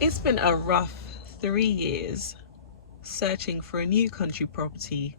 It's been a rough 3 years searching for a new country property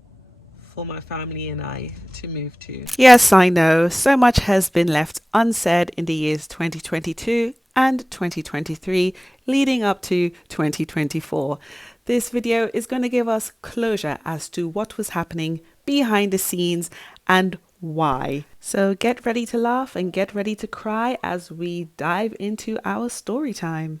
for my family and I to move to. Yes, I know. So much has been left unsaid in the years 2022 and 2023, leading up to 2024. This video is going to give us closure as to what was happening behind the scenes and why. So get ready to laugh and get ready to cry as we dive into our story time.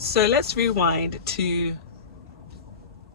So let's rewind to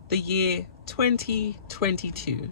the year 2022,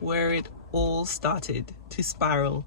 where it all started to spiral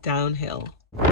downhill. We're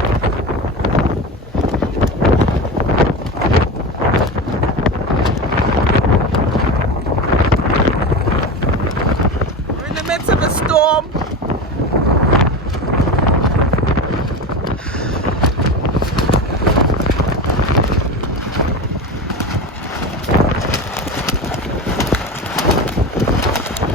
in the midst of a storm.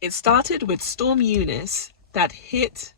It started with Storm Eunice that hit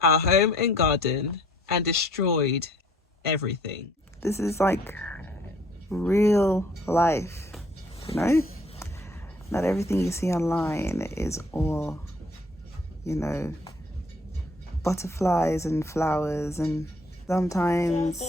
our home and garden and destroyed everything. This is like real life, you know? Not everything you see online is all, butterflies and flowers, and sometimes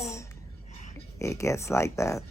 it gets like that.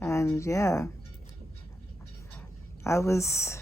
And yeah, I was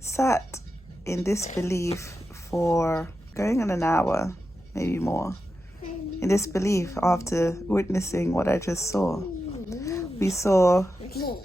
sat in disbelief for going on an hour, maybe more, in disbelief after witnessing what I just saw. We saw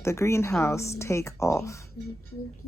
the greenhouse take off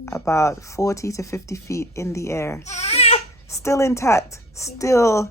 about 40 to 50 feet in the air, still intact, still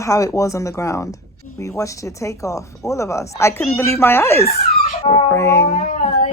how it was on the ground. We watched it take off, all of us. I couldn't believe my eyes. We're praying,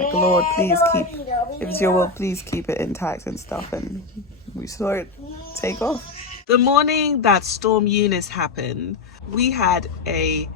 like, Lord, please if it's your will, please keep it intact and stuff. And we saw it take off. The morning that Storm Eunice happened, we had a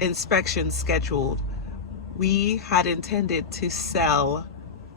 inspection scheduled. We had intended to sell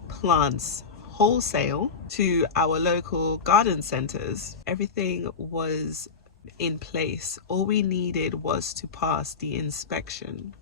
plants wholesale to our local garden centers. Everything was in place. All we needed was to pass the inspection.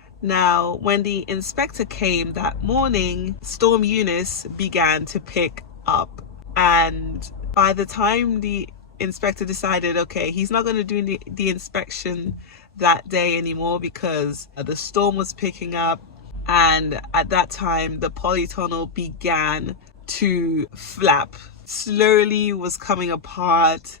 Now, when the inspector came that morning, Storm Eunice began to pick up. And by the time the inspector decided, okay, he's not going to do the inspection that day anymore because the storm was picking up. And at that time, the polytunnel began to flap. Slowly was coming apart.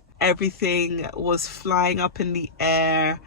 Everything was flying up in the air.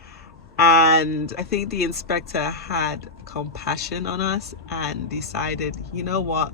And I think the inspector had compassion on us and decided, you know what,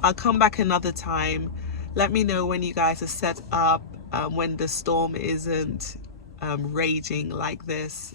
I'll come back another time. Let me know when you guys are set up, when the storm isn't raging like this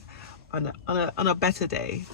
on a better day.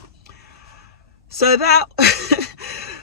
So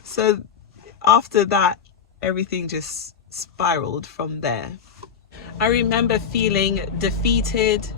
so after that, everything just spiraled from there. I remember feeling defeated,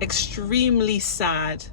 extremely sad,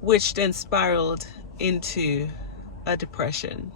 which then spiraled into a depression.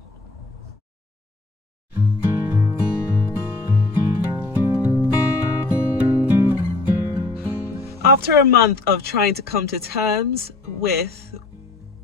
After a month of trying to come to terms with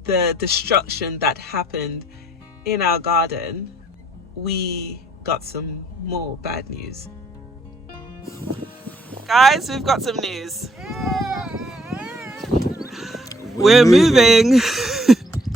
the destruction that happened in our garden, we got some more bad news. Guys, we've got some news. We're moving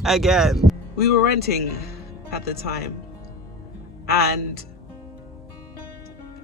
again. We were renting at the time, and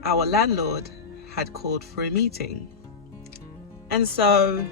our landlord had called for a meeting. And so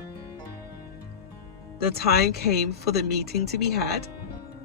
the time came for the meeting to be had,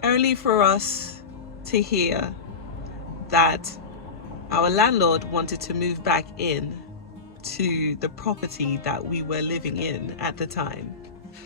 only for us to hear that our landlord wanted to move back in to the property that we were living in at the time.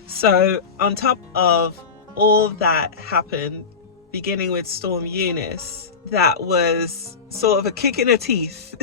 So on top of all that happened, beginning with Storm Eunice, that was sort of a kick in the teeth,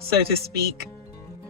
so to speak.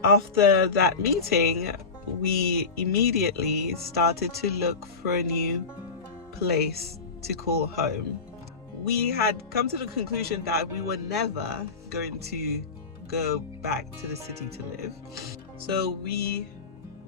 After that meeting, we immediately started to look for a new place to call home. We had come to the conclusion that we were never going to go back to the city to live. So we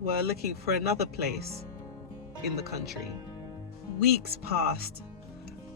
were looking for another place in the country. Weeks passed,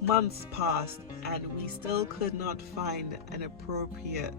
months passed, and we still could not find an appropriate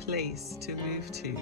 place to move to.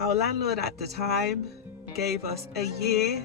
Our landlord at the time gave us a year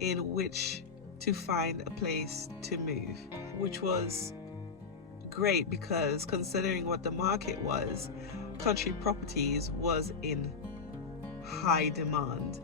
in which to find a place to move, which was great because considering what the market was, country properties was in high demand.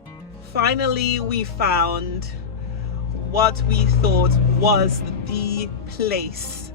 Finally, we found what we thought was the place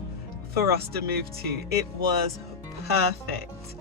for us to move to. It was perfect.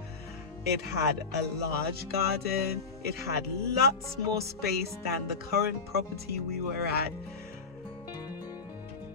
It had a large garden. It had lots more space than the current property we were at.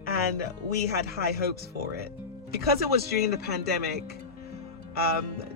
And we had high hopes for it. Because it was during the pandemic,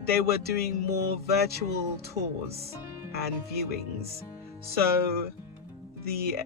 they were doing more virtual tours and viewings. So the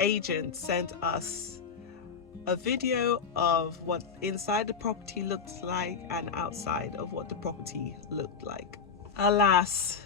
agent sent us a video of what inside the property looked like and outside of what the property looked like. Alas,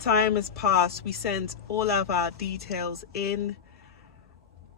time has passed. We sent all of our details in,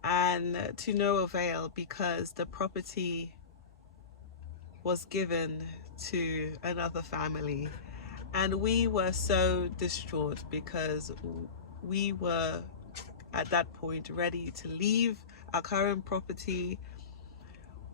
and to no avail, because the property was given to another family. And we were so distraught because we were at that point ready to leave our current property.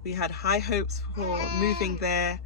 We had high hopes for moving there,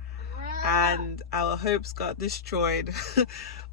and our hopes got destroyed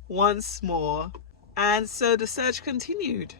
once more. And so the search continued.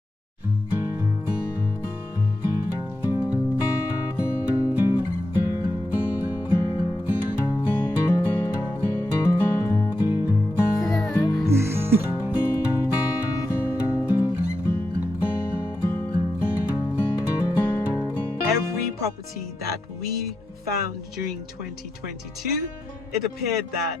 Property that we found during 2022, it appeared that,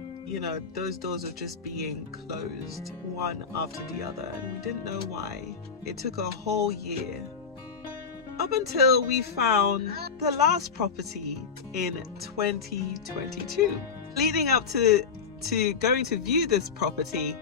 those doors are just being closed one after the other, and we didn't know why. It took a whole year up until we found the last property in 2022. Leading up to going to view this property,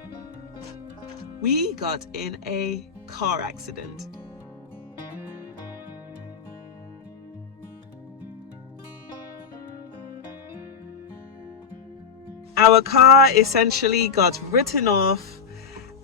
we got in a car accident. Our car essentially got written off,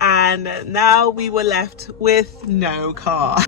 and now we were left with no car.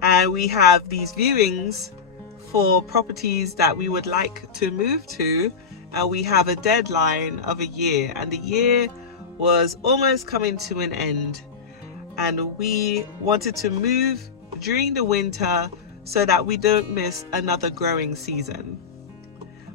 And we have these viewings for properties that we would like to move to, and we have a deadline of a year, and the year was almost coming to an end. And we wanted to move during the winter so that we don't miss another growing season.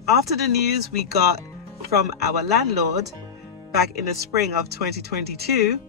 After the news we got from our landlord back in the spring of 2022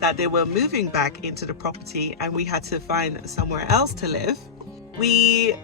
that they were moving back into the property and we had to find somewhere else to live, we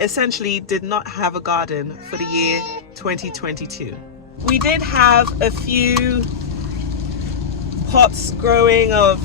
essentially did not have a garden for the year 2022. We did have a few pots growing of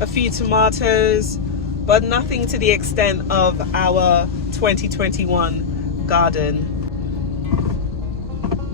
a few tomatoes, but nothing to the extent of our 2021 garden.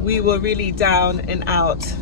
We were really down and out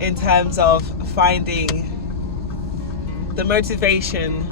in terms of finding the motivation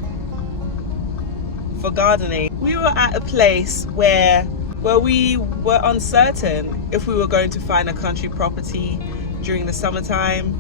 for gardening. We were at a place where we were uncertain if we were going to find a country property during the summertime.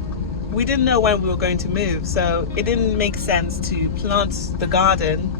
We didn't know when we were going to move, so it didn't make sense to plant the garden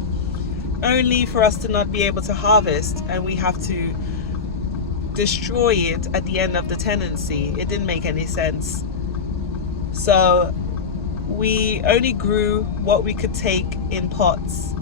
only for us to not be able to harvest, and we have to destroy it at the end of the tenancy. It didn't make any sense. So we only grew what we could take in pots.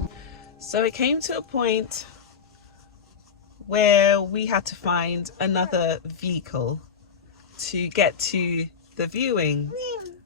So it came to a point where we had to find another vehicle to get to the viewing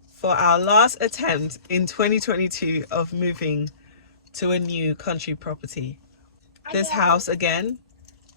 for our last attempt in 2022 of moving to a new country property. This house again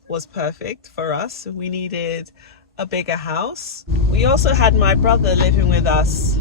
was perfect for us. We needed a bigger house. We also had my brother living with us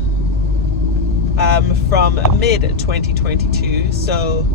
from mid 2022, so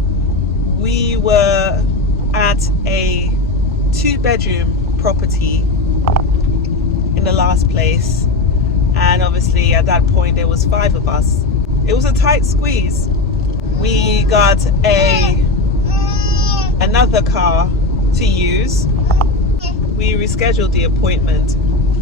we were at a 2-bedroom property in the last place, and obviously at that point there was 5 of us. It was a tight squeeze. We got another car to use. We rescheduled the appointment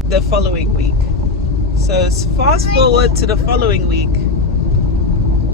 the following week. So fast forward to the following week,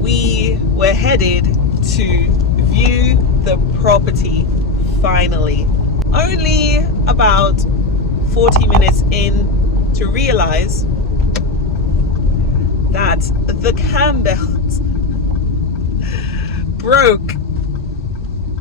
we were headed to view the property finally. Only about 40 minutes in to realize that the cam belt broke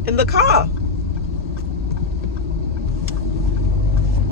in the car.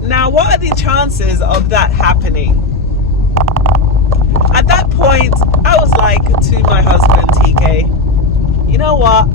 Now, what are the chances of that happening? At that point, I was like to my husband, TK, you know what?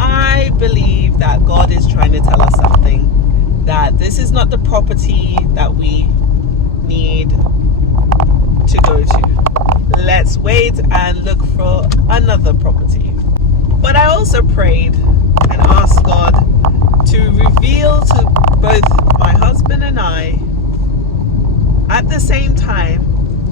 I believe that God is trying to tell us something, that this is not the property that we need to go to. Let's wait and look for another property. But I also prayed and asked God to reveal to both my husband and I at the same time,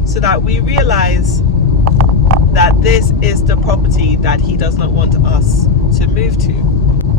so that we realize that this is the property that he does not want us to move to.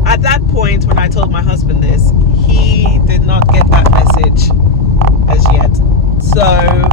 At that point, when I told my husband this, he did not get that message as yet. So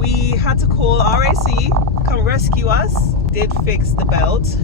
we had to call RAC, come rescue us, did fix the belt,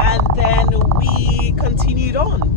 and then we continued on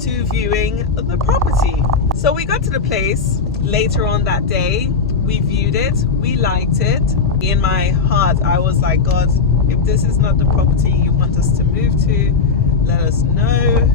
to viewing the property. So we got to the place later on that day. We viewed it, we liked it. In my heart, I was like, God, if this is not the property you want us to move to, let us know.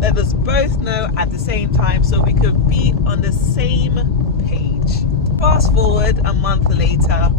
Let us both know at the same time so we could be on the same page. Fast forward a month later,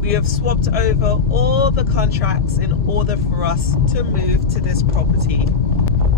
we have swapped over all the contracts in order for us to move to this property.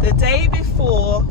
The day before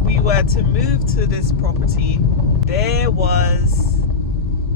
we were to move to this property, there was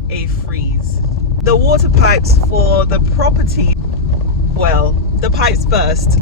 a freeze. The water pipes for the property, well, the pipes burst,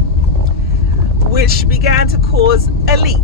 which began to cause a leak.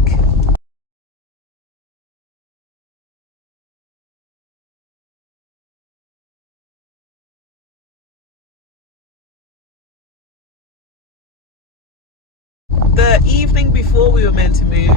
The evening before we were meant to move,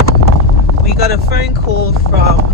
we got a phone call from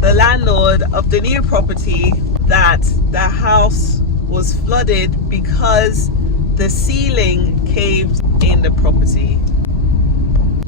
the landlord of the new property that the house was flooded because the ceiling caved in the property.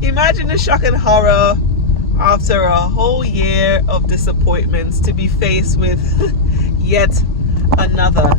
Imagine the shock and horror after a whole year of disappointments to be faced with yet another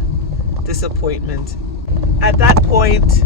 disappointment. At that point,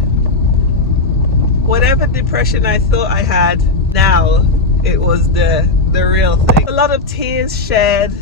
whatever depression I thought I had, now it was the real thing. A lot of tears shed,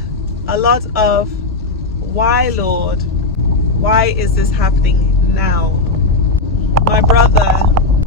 a lot of why, Lord, why is this happening now? My brother,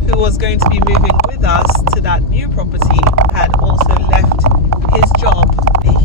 who was going to be moving with us to that new property, had also left his job.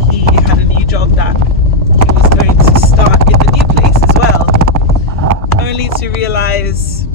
He had a new job that he was going to start in the new place as well, only to realize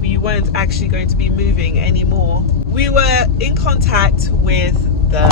we weren't actually going to be moving anymore. We were in contact with the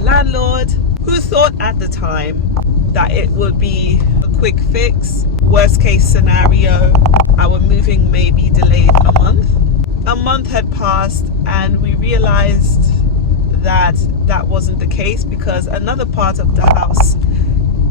landlord, who thought at the time that it would be a quick fix. Worst case scenario, our moving may be delayed a month. A month had passed and we realized that that wasn't the case, because another part of the house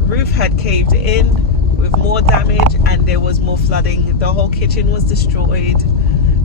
roof had caved in with more damage and there was more flooding. The whole kitchen was destroyed.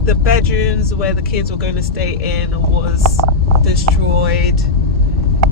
The bedrooms where the kids were going to stay in was destroyed.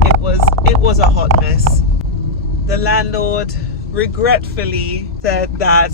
It was a hot mess. The landlord regretfully said that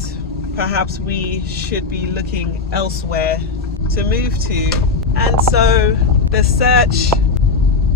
perhaps we should be looking elsewhere to move to. And so the search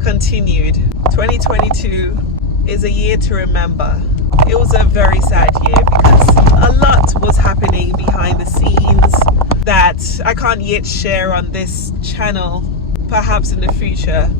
continued. 2022 is a year to remember. It was a very sad year because a lot was happening behind the scenes that I can't yet share on this channel, perhaps in the future.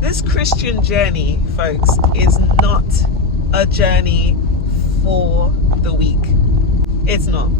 This Christian journey, folks, is not a journey for the weak. It's not.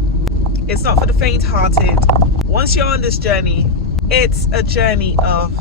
It's not for the faint-hearted. Once you're on this journey, it's a journey of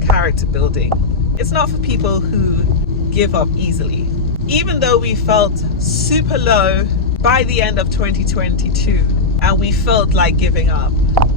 character building. It's not for people who give up easily. Even though we felt super low by the end of 2022 and we felt like giving up,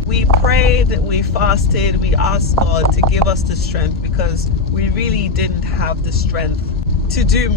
we prayed, we fasted, we asked God to give us the strength because we really didn't have the strength to do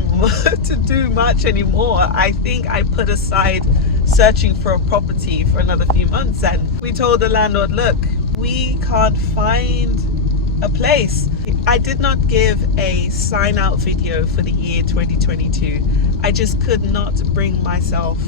much anymore. I think I put aside searching for a property for another few months, and we told the landlord, look, we can't find a place. I did not give a sign out video for the year 2022. I just could not bring myself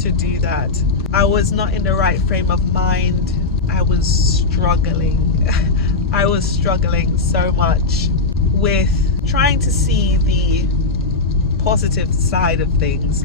to do that. I was not in the right frame of mind. I was struggling. I was struggling so much with trying to see the positive side of things.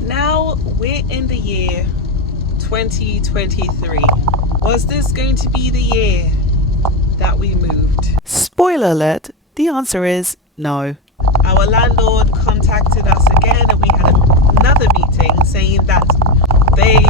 Now we're in the year 2023. Was this going to be the year that we moved? Spoiler alert, the answer is no. Our landlord contacted us again and we had another meeting saying that they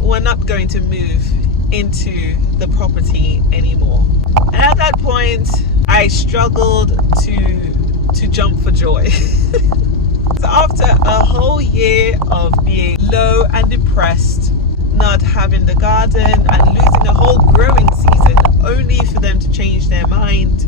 were not going to move into the property anymore. And at that point, I struggled to jump for joy. So after a whole year of being low and depressed, not having the garden and losing a whole growing season only for them to change their mind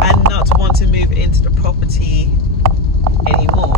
and not want to move into the property anymore.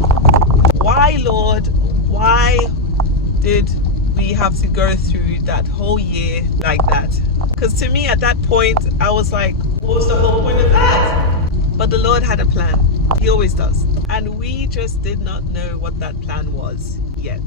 Why, Lord? Why did we have to go through that whole year like that? Because to me at that point, I was like, what's the whole point of that? But the Lord had a plan. He always does. And we just did not know what that plan was yet.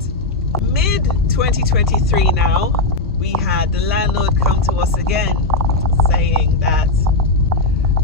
Mid 2023 now, we had the landlord come to us again saying that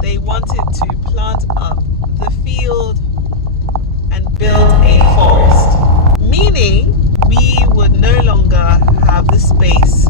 they wanted to plant up the field and build a forest, meaning we would no longer have the space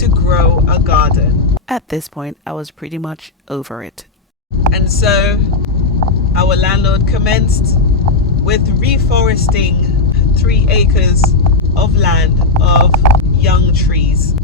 to grow a garden. At this point, I was pretty much over it. And so our landlord commenced with reforesting 3 acres of land of young trees.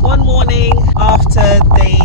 One morning after they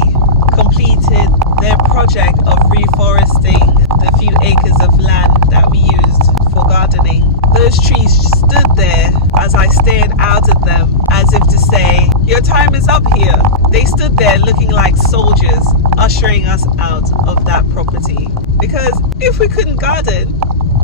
completed their project of reforesting the few acres of land that we used for gardening, those trees stood there as I stared out at them as if to say, your time is up here. They stood there looking like soldiers ushering us out of that property. Because if we couldn't garden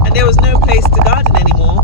and there was no place to garden anymore,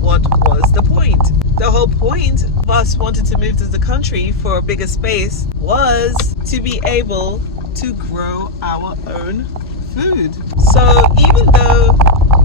what was the point? The whole point of us wanting to move to the country for a bigger space was to be able to grow our own food. So even though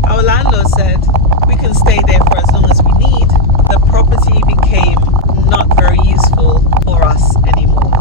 our landlord said we can stay there for as long as we need, the property became not very useful for us anymore.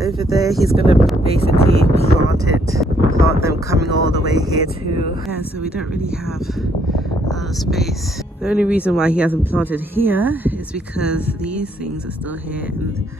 Over there, he's going to basically plant them coming all the way here too. Yeah, so we don't really have a lot of space. The only reason why he hasn't planted here is because these things are still here and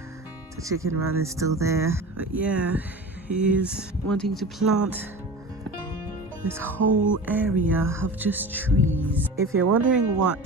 the chicken run is still there. But yeah, he's wanting to plant this whole area of just trees. If you're wondering what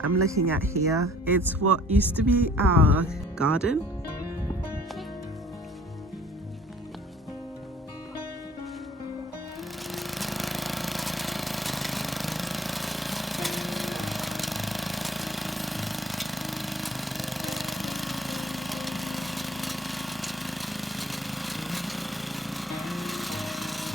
I'm looking at here, it's what used to be our garden.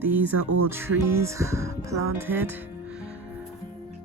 These are all trees planted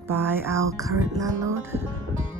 by our current landlord.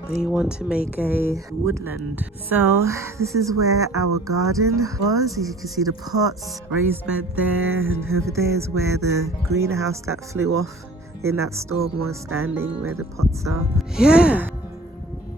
They want to make a woodland. So this is where our garden was. As you can see the pots, raised bed there, and over there is where the greenhouse that flew off in that storm was standing, where the pots are. Yeah,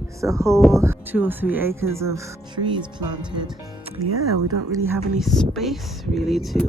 it's a whole 2 or 3 acres of trees planted. Yeah, we don't really have any space really to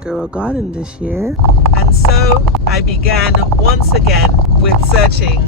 grow a garden this year. And so I began once again with searching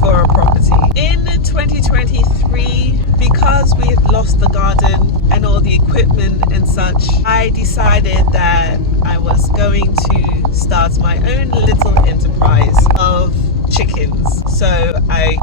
for a property. In 2023, because we had lost the garden and all the equipment and such, I decided that I was going to start my own little enterprise of chickens. So I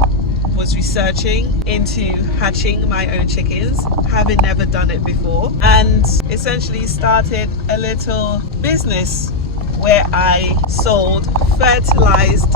was researching into hatching my own chickens, having never done it before, and essentially started a little business where I sold fertilized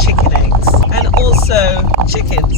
chicken eggs and also chickens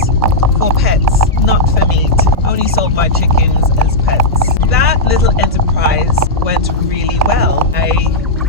for pets, not for meat. Only sold my chickens as pets. That little enterprise went really well. I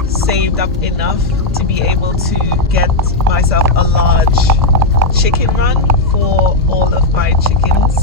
saved up enough to be able to get myself a large chicken run for all of my chickens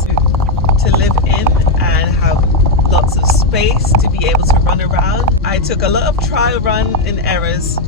to live in and have lots of space to be able to run around. I took a lot of trial run and errors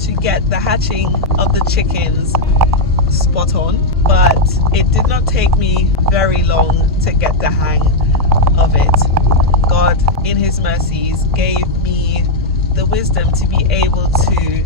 to get the hatching of the chickens spot on, but it did not take me very long to get the hang of it. God, in his mercies, gave me the wisdom to be able to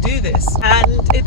do this, and it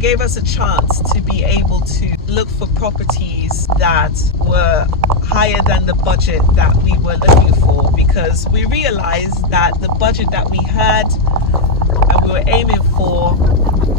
gave us a chance to be able to look for properties that were higher than the budget that we were looking for, because we realized that the budget that we had and we were aiming for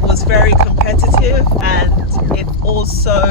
was very competitive, and it also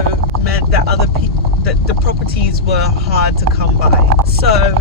meant that that the properties were hard to come by. So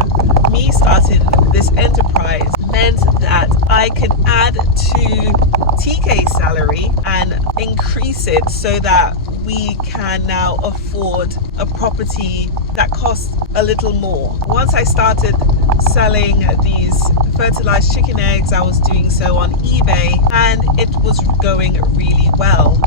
me starting this enterprise meant that I could add to TK's salary and increase it so that we can now afford a property that costs a little more. Once I started selling these fertilized chicken eggs, I was doing so on eBay, and it was going really well.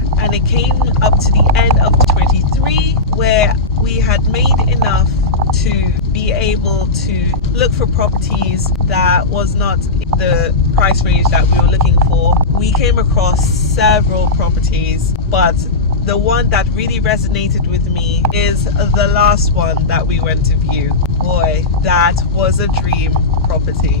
And it came up to the end of 23 where we had made enough to be able to look for properties that was not the price range that we were looking for. We came across several properties, but the one that really resonated with me is the last one that we went to view. Boy, that was a dream property.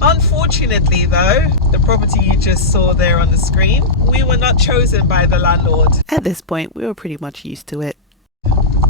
Unfortunately though, the property you just saw there on the screen, we were not chosen by the landlord. At this point, we were pretty much used to it.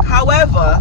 However,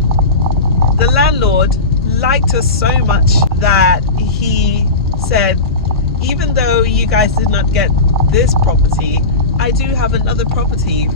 the landlord liked us so much that he said, even though you guys did not get this property, I do have another property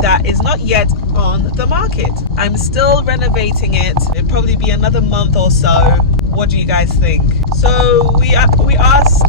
that is not yet on the market. I'm still renovating it. It'll probably be another month or so. What do you guys think? So we asked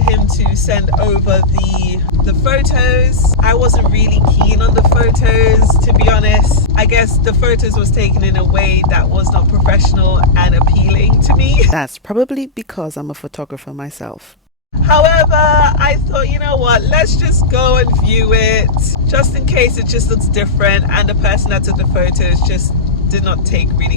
him to send over the photos. I wasn't really keen on the photos, to be honest. I guess the photos was taken in a way that was not professional and appealing to me. That's probably because I'm a photographer myself. However, I thought, you know what, let's just go and view it, just in case it just looks different and the person that took the photos just did not take really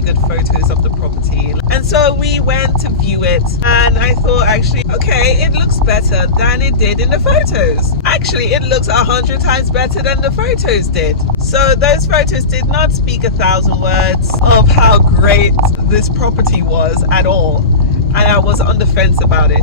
good photos of the property. And so we went to view it, and I thought, actually, okay, it looks better than it did in the photos. Actually, it looks 100 times better than the photos did. So those photos did not speak 1,000 words of how great this property was at all, and I was on the fence about it.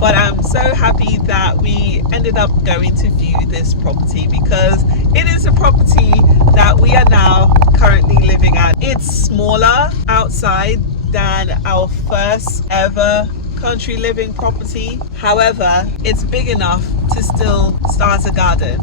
But I'm so happy that we ended up going to view this property, because it is a property that we are now currently living at. It's smaller outside than our first ever country living property. However, it's big enough to still start a garden.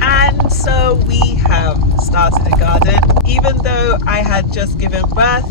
And so we have started a garden, even though I had just given birth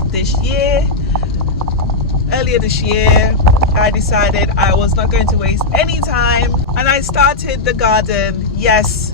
earlier this year. I decided I was not going to waste any time, and I started the garden. Yes,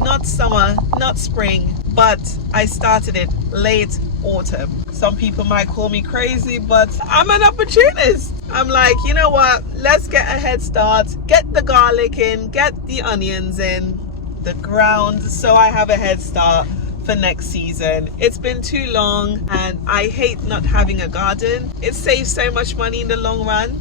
not summer, not spring, but I started it late autumn. Some people might call me crazy, but I'm an opportunist. I'm like, you know what, let's get a head start, get the garlic in, get the onions in, the ground so I have a head start for next season. It's been too long and I hate not having a garden. It saves so much money in the long run,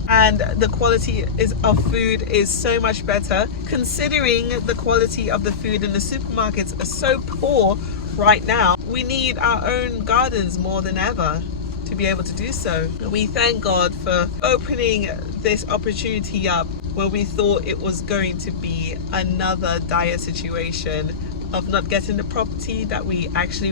and the quality of food is so much better, considering the quality of the food in the supermarkets are so poor right now. We need our own gardens more than ever to be able to do so. We thank God for opening this opportunity up where we thought it was going to be another dire situation of not getting the property that we actually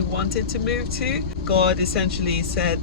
wanted to move to. God essentially said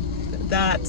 that,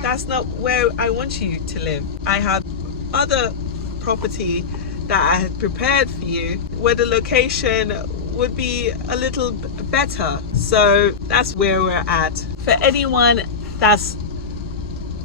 that's not where I want you to live. I have other property that I had prepared for you where the location would be a little better. So that's where we're at. For anyone that's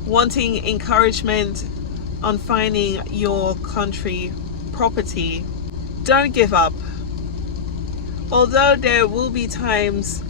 wanting encouragement on finding your country property, don't give up. Although there will be times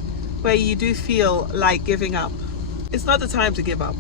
where you do feel like giving up, it's not the time to give up.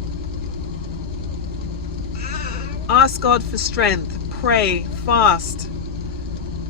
Ask God for strength, pray, fast,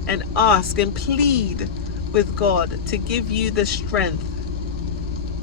and ask and plead with God to give you the strength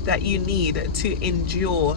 that you need to endure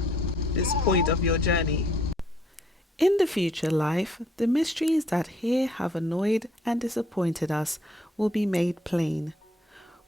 this point of your journey. In the future life, the mysteries that here have annoyed and disappointed us will be made plain.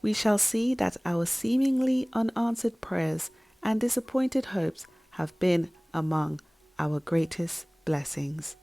We shall see that our seemingly unanswered prayers and disappointed hopes have been among our greatest blessings.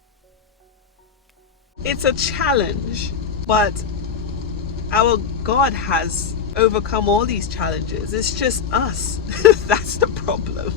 It's a challenge, but our God has overcome all these challenges. It's just us. That's the problem.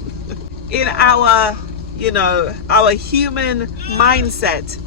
In our human mindset,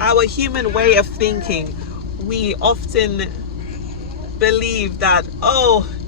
our human way of thinking, we often believe that,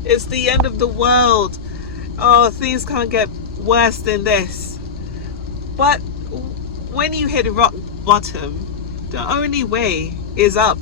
it's the end of the world. Things can't get worse than this. But when you hit rock bottom, the only way is up.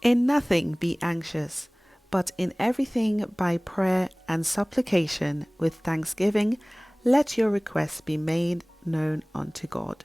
In nothing be anxious, but in everything by prayer and supplication with thanksgiving, let your requests be made known unto God.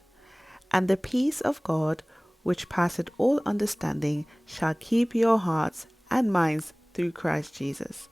And the peace of God, which passeth all understanding, shall keep your hearts and minds through Christ Jesus.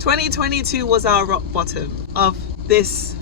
2022 was our rock bottom of this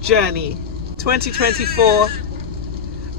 journey. 2024,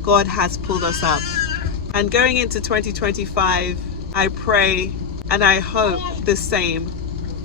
God has pulled us up. And going into 2025, I pray and I hope the same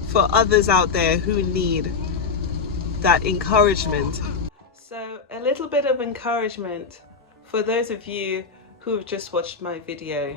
for others out there who need that encouragement. So a little bit of encouragement for those of you who have just watched my video,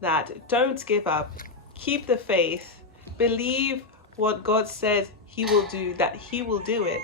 that don't give up, keep the faith, believe what God said He will do, that He will do it.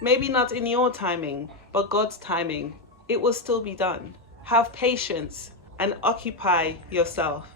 Maybe not in your timing, but God's timing. It will still be done. Have patience and occupy yourself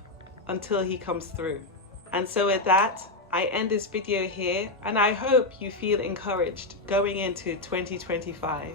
until He comes through. And so with that, I end this video here, and I hope you feel encouraged going into 2025.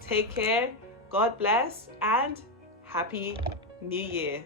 Take care, God bless, and Happy New Year.